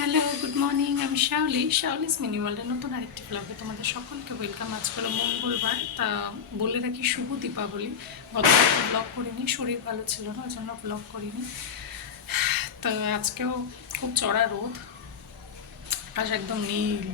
Hello, good morning. আমি শাওলিস mini ওয়ার্ল্ডের নতুন আরেকটি ব্লগে তোমাদের সকলকে ওয়েলকাম। আজ হলো মঙ্গলবার, তা বলে রাখি শুভ দীপাবলি। গতকালকে ব্লগ করিনি, শরীর ভালো ছিল না, ওই জন্য ব্লগ করিনি। তো আজকেও খুব চড়া রোদ, আকাশ একদম নীল।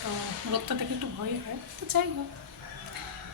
তো রোদটা থেকে একটু ভয় হয়, তো যাই হোক।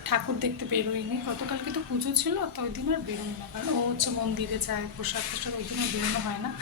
ঠাকুর দেখতে বেরোয়নি, গতকালকে তো পুজো ছিল, তো ওই দিন আর বেরোই না, কারণ ও হচ্ছে মন্দিরে যায়, প্রসাদ টোসাদ ওই দিন আর বেরোনো হয় না।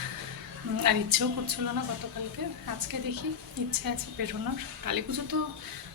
আর ইচ্ছেও করছিল না গতকালকে। আজকে দেখি ইচ্ছে আছে বেরোনোর। কালী পুজো তো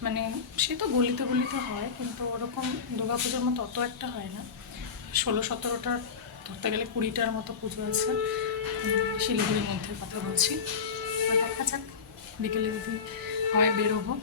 মানে সে তো গলিতে গলিতে হয়, কিন্তু ওরকম দুর্গা পুজোর মতো অত একটা হয় না। 16-17টার, ধরতে গেলে 20টার মতো পুজো আছে শিলিগুড়ির মধ্যে, কথা বলছি। তো দেখা যাক, বিকেলে যদি হয় বেরোবো।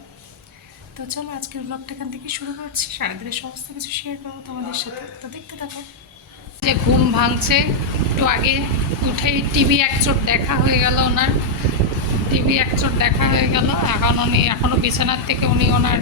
তো চলো আজকের ব্লগটা এখান থেকে শুরু করছি। সারাদিনের সমস্ত কিছু শেয়ার করবো তোমাদের সাথে, তো দেখতে থাকো। যে ঘুম ভাঙছে, একটু আগে উঠেই টিভি একচোট দেখা হয়ে গেল ওনার। টিভি একচোট দেখা হয়ে গেল। এখন উনি এখনও বিছানার থেকে ওনার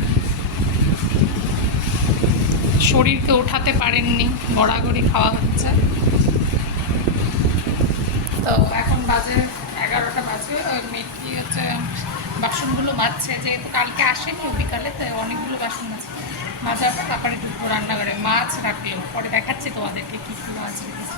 শরীরকে ওঠাতে পারেননি, গড়াগড়ি খাওয়া হচ্ছে। তো এখন বাজে 11টা বাজে। ওই মেয়েটি হচ্ছে বাসনগুলো মাজছে, যেহেতু কালকে আসেনি বিকালে, তো অনেকগুলো বাসন মাজার পর তারপরে ঢুকবো রান্নাঘরে। মাছ রাখলেও পরে দেখাচ্ছি তোমাদেরকে কী কী মাছ রেখেছি।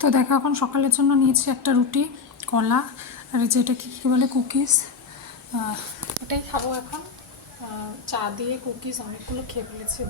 তো দেখো, এখন সকালের জন্য নিয়েছি একটা রুটি, কলা, আর যেটা কী কী বলে কুকিজ, ওটাই খাবো এখন। চা দিয়ে কুকিজ অনেকগুলো খেয়ে ফেলেছি,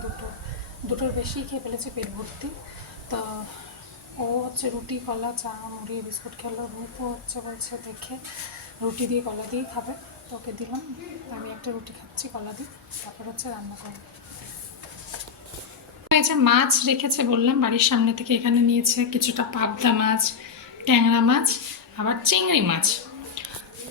দুটোর বেশি খেয়ে ফেলেছি পেট ভর্তি। তো ও হচ্ছে রুটি, কলা, চা, মুড়ি, বিস্কুট খেলো। রূপও হচ্ছে বলছে দেখে রুটি দিয়ে কলা দিয়েই খাবে, তো ওকে দিলাম। আমি একটা রুটি খাচ্ছি কলা দিয়ে, তারপর হচ্ছে রান্না করবো। যে মাছ রেখেছে বললাম বাড়ির সামনে থেকে, এখানে নিয়েছে কিছুটা পাবদা মাছ, ট্যাংরা মাছ, আবার চিংড়ি মাছ।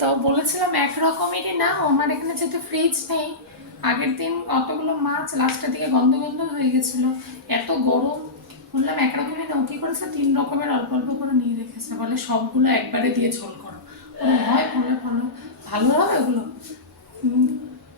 তো বলেছিলাম এক রকমেরই না, ওনার এখানে যেহেতু ফ্রিজ নেই, আগের দিন অতগুলো মাছ লাস্টের দিকে গন্ধ গন্ধ হয়ে গেছিলো, এত গরম। বললাম এক রকমেরই না, কী করেছে 3 রকমের অল্প অল্প করে নিয়ে রেখেছে, বলে সবগুলো একবারে দিয়ে ঝোল করো। হয় ভালো ভালো ভালো হবে ওগুলো।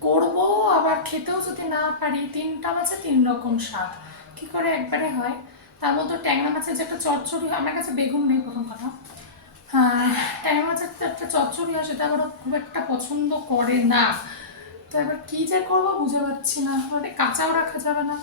করবো আবার খেতেও যদি না পারি, 3টা মাছে 3 রকম স্বাদ, কী করে একবারে হয়। তার মধ্যে ট্যাংরা মাছের যে একটা চচ্চড়ি, আমার কাছে বেগুন নেই প্রথম কথা। ট্যাংরা মাছের তো একটা চচ্চড়ি হয়, সেটা আবার খুব একটা পছন্দ করে না। তো এবার কী যে করবো বুঝে পাচ্ছি না, মানে কাঁচাও রাখা যাবে না,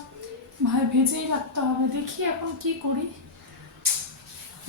ভাই ভেজেই রাখতে হবে। দেখি এখন কি করি,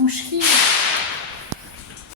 মুশকিল।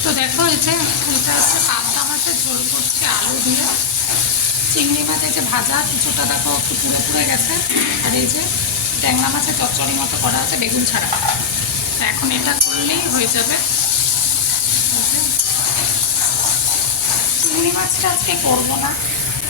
তো দেখো এই যে এটা হচ্ছে পাবদা মাছের ঝোল করছে আলু দিয়ে। চিংড়ি মাছ এই যে ভাজা, কিছুটা দেখো একটু পুড়ে পুড়ে গেছে। আর এই যে ট্যাংরা মাছের চচ্চড়ি মতো করা আছে বেগুন ছাড়া। এখন এটা করলেই হয়ে যাবে। চিংড়ি মাছটা আজকে করবো না,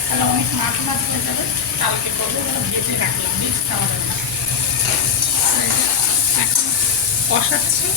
তাহলে অনেক মাছ মাছ হয়ে যাবে। কালকে করবো, ওগুলো ভেজে রাখলাম, ভেজে খাওয়া যাবে না। এখন কষাচ্ছি।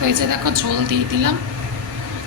তো এই যে দেখো ঝোল দিয়ে দিলাম,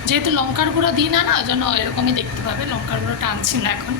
যেহেতু লঙ্কার গুঁড়ো দিই না, ওই জন্য এরকমই দেখতে পাবে। লঙ্কার গুঁড়োটা আনছি না এখন।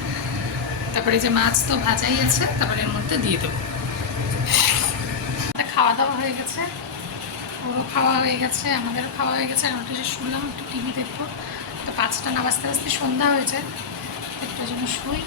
তারপরে যে মাছ তো ভাজাই আছে, তারপরে এর মধ্যে দিয়ে দেবো। খাওয়া দাওয়া হয়ে গেছে, ওরও খাওয়া হয়ে গেছে, আমাদেরও খাওয়া হয়ে গেছে। আর ওটা যে শুনলাম একটু টিভি দেখবো, তো 5টা না বাজতে বাজতে সন্ধ্যা হয়ে যায়। একটার জন্য শুই,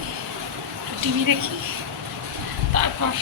একটু টিভি দেখি, তারপর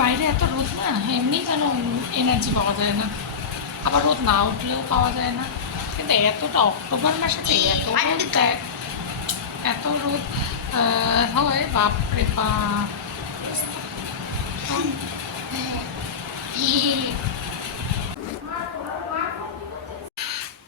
বাইরে এত রোদ না, এমনি যেন এনার্জি পাওয়া যায় না। আবার রোদ না উঠলেও পাওয়া যায় না, কিন্তু এতটা অক্টোবর মাসে যে এত রোদ দেয়, এত রোদ হয়, বাপরে বাপ।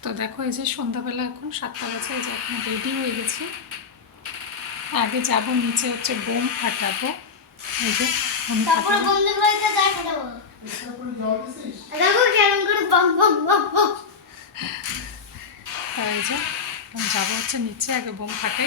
তো দেখো এই যে সন্ধ্যাবেলা এখন 7টা বাজে, এই যে এখন রেডি হয়ে গেছি। আগে যাব নিচে, হচ্ছে বোম ফাটাবো। এই যে এই যে যাবো হচ্ছে নিচে, আগে বোম ফাটে।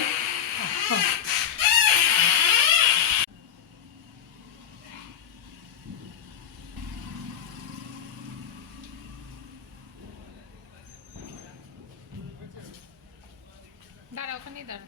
দাঁড়া, ওখানেই দাঁড়া।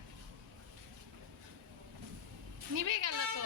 নিভে গেল তো,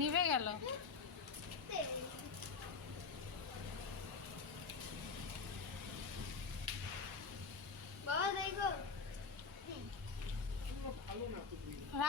নিভে গেল।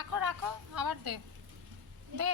রাখো রাখো, আবার দে দে।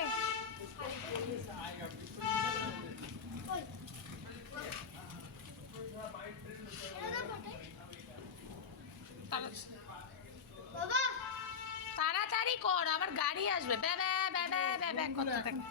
তাড়াতাড়ি কর, আবার গাড়ি আসবে, ব্যাবা ব্যাবা ব্যাবা করতে থাকে।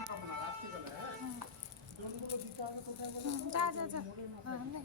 যা যা যা, হ্যাঁ নে।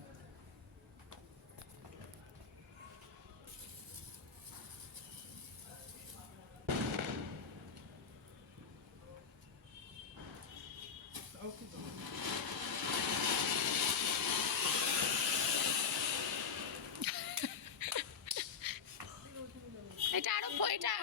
এটা আরো, এটা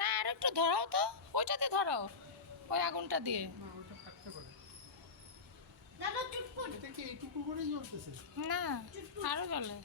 না আরো একটু ধরাও তো, ওইটাতে ধরো, ওই আগুনটা দিয়ে। না আরো জ্বলে।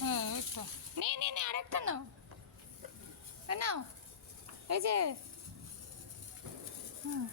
হ্যাঁ ওই তো, নে নে নে আরেকটা নাও, নাও এই যে। হুম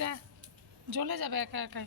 যা, জ্বলে যাবে একা একাই।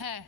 হ্যাঁ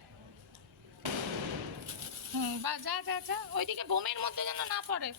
হুম, বা যা যা যা, ওইদিকে বোমের মধ্যে যেন না পড়ে।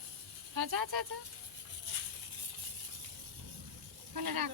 হ্যাঁ যা যা যা, ওখানে রাখ।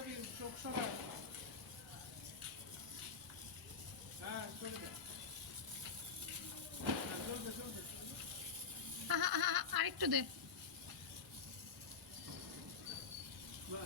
আরেকটু দে।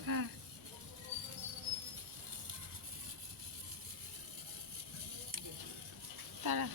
হ্যাঁ তারা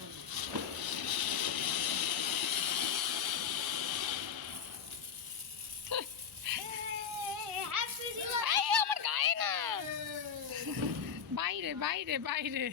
এই আমার গায়ে না, বাইরে বাইরে বাইরে।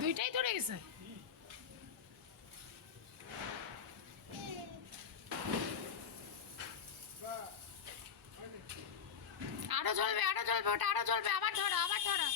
দুইটাই ধরে গেছে। আরো জ্বলবে আরো জ্বলবে, ওটা আরো জ্বলবে, আবার ধরো আবার ধরো।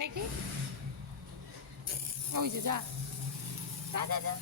দেখি ওই যে, যা যা যা যা।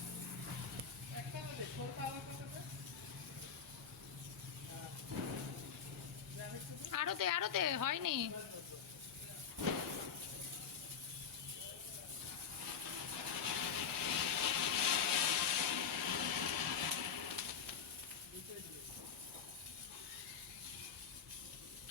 আরো দে হয়নি।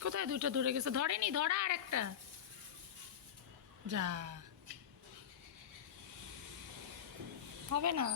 কোথায় দুইটা ধরে গেছে, ধরেনি, ধরা আর একটা। যা, হবে না,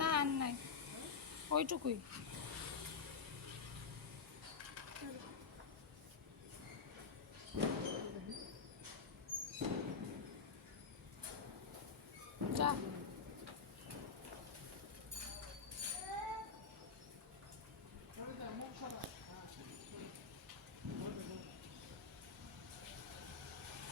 না আর নাই, ওইটুকুই। যা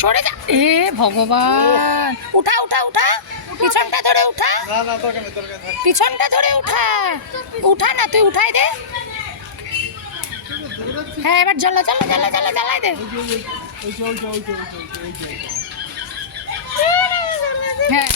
সরে যা, এ ভগবান, উঠা উঠা উঠা, পিছনটা ধরে উঠা, পিছনটা ধরে উঠা, উঠা না তুই, উঠাই দে। হ্যাঁ এবার জ্বালা জ্বালা জ্বালা জ্বালা জ্বালাই দে। হ্যাঁ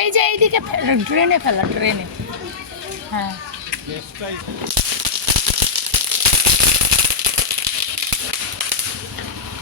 এই যে এইদিকে ড্রেনে ফেলা, ড্রেনে। হ্যাঁ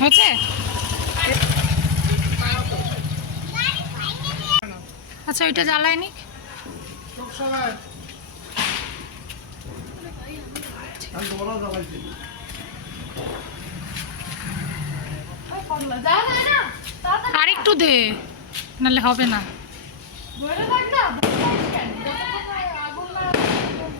হয়েছে। আচ্ছা ওইটা জ্বালায়নি। আর একটু দে, নাহলে হবে না।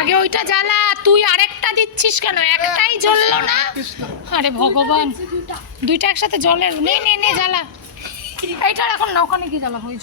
আগে ওইটা জ্বালা, তুই আরেকটা দিচ্ছিস কেন? একটাই জ্বললো না। আরে ভগবান, দুইটা একসাথে জ্বলে। নে নে নে জ্বালা। এইটা এখন না, ওখানে গিয়ে জ্বালা, ওই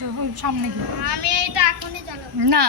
সামনে গিয়ে। আমি এটা এখনই জ্বালাবো না,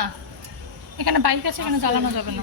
এখানে বাইক আছে, এখানে জ্বালানো যাবে না।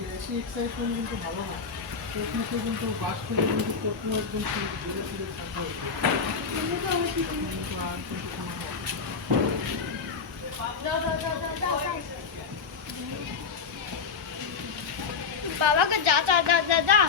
বাবাকে যা যা যা যা যা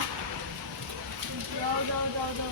যাও যাও যাও যাও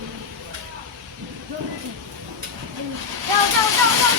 যাও যাও যাও যাও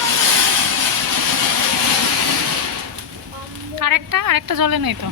আরেকটা জ্বলে নাই তো।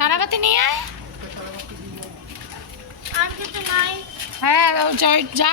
তারাবাতি নিয়ে আয়। আর কিছু নাই। হ্যাঁ যা।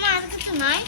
না আর কিছু নাই।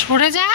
সরে যা।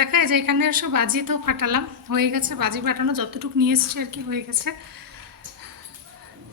দেখা যায় এখানে এসে বাজি তো ফাটালাম, হয়ে গেছে বাজি ফাটানো, যতটুকু নিয়ে এসছি আর কি হয়ে গেছে।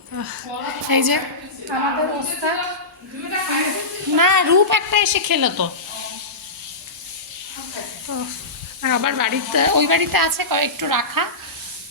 তো এই যে আমাদের অবস্থা। না, রূপ একটা এসে খেলো তো। তো আবার বাড়িতে, ওই বাড়িতে আছে একটু রাখা,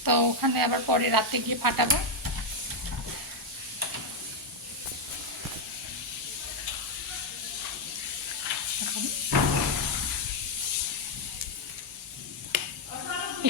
তো ওখানে আবার পরে রাতে গিয়ে ফাটাবো।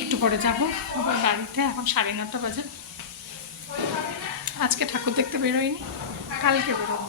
একটু পরে যাবো আবার বাড়িতে। এখন 9:30 বাজে। আজকে ঠাকুর দেখতে বেরোয়নি, কালকে বেরোবো।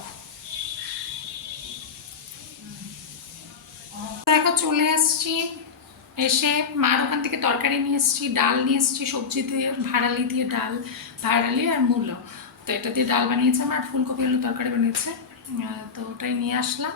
এখন চলে আসছি, এসে মার ওখান থেকে তরকারি নিয়ে এসেছি, ডাল নিয়ে এসেছি, সবজি দিয়ে ভাড়ালি দিয়ে ডাল, ভাড়ালি আর মূলো, তো এটা দিয়ে ডাল বানিয়েছে আমার, ফুলকপি আলু তরকারি বানিয়েছে, তো ওটাই নিয়ে আসলাম।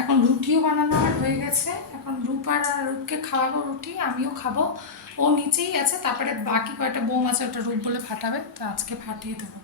এখন রুটিও বানানো আমার হয়ে গেছে। এখন রূপকে খাওয়াবো রুটি, আমিও খাবো। ও নিচেই আছে, তারপরে বাকি কয়েকটা বোম আছে, ওটা রূপ বলে ফাটাবে, তো আজকে ফাটিয়ে দেবো।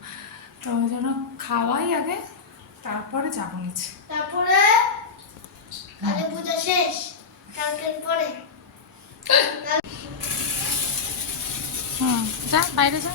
তো ওই জন্য খাওয়াই আগে, তারপরে যাবো নিচে। তারপরে কালী পূজা শেষ, কালকের পরে যা বাইরে যা।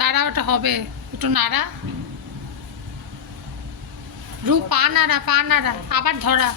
দাঁড়া, ওটা হবে, একটু নাড়া। রূপ পা নাড়া, আবার ধরা।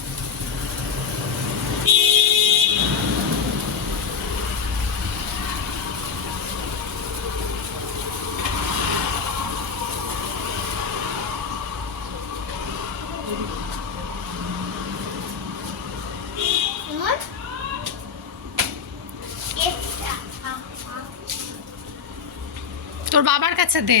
তোর বাবার কাছে দে।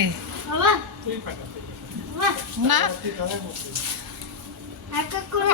না,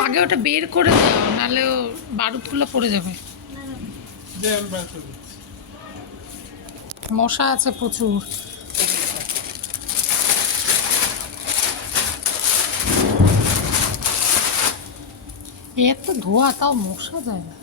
আগে ওটা বের করে দাও, নাহলে ও বারুদগুলো পড়ে যাবে। মশা আছে প্রচুর। এত ধোয়া, তাও মশা যায় না।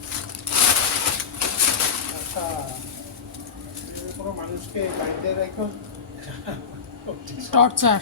টর্চার।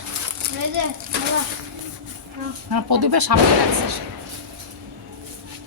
হ্যাঁ, প্রদীপের সামনে রাখছিস।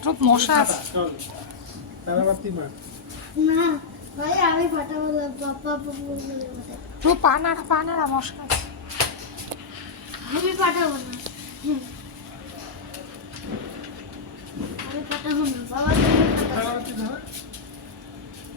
খুব মশা আছে। আমি ফাটাবো, তুই পানারা মশা আছে। আমি ফাটাবো না, আমি ফাটাবো না বাবা,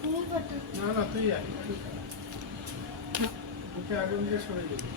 তুমি না তুই আয় ওকে আগুন দিয়ে সরে যাবে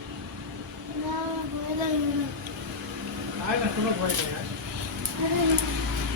না ভয় লাগে না আয় না কোনো ভয় নেই আয়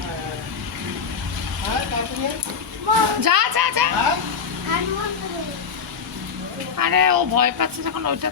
আয় আয় আয় তাড়াতাড়ি আয় যা যা যা আয় আর মন করে আরে ও ভয় পাচ্ছে যখন ওইটা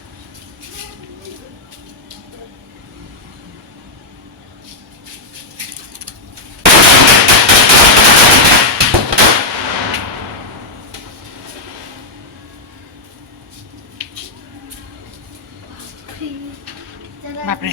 বাপরে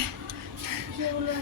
সেগুলো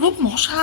রূপ মশা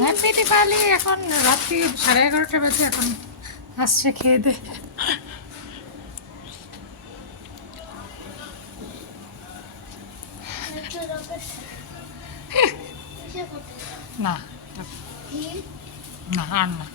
হ্যাপি দিপালি এখন রাত্রি 11:30 বাজে এখন আসছে খেয়ে দে না না আর না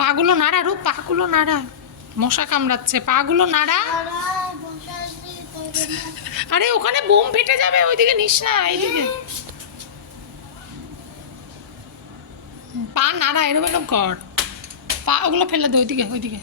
পাগুলো নাড়া রূপ পাগুলো নাড়া মশা কামড়াচ্ছে পাগুলো নাড়া আরে ওখানে বোম ফেটে যাবে ওইদিকে নিস না এইদিকে পা নাড়া এরকম এরকম কর পা ওগুলো ফেলে দে ওইদিকে ওইদিকে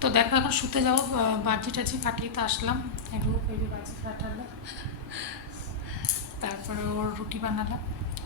তো দেখো এখন শুতে যাবো বাজি টাজি কাটিয়ে তো আসলাম একটু বাজি কাটালো তারপরে ওর রুটি বানালাম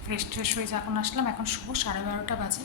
ফ্রেশ ট্রেশ হয়ে যখন আসলাম এখন শুভ 12:30 বাজে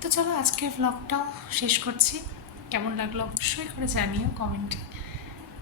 তো চলো আজকের ভ্লগটাও শেষ করছি কেমন লাগলো অবশ্যই করে জানিও কমেন্টে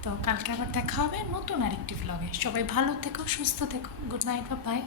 তো কালকে আবার দেখা হবে নতুন আরেকটি ভ্লগে সবাই ভালো থেকো সুস্থ থেকো গুড নাইট বা বাই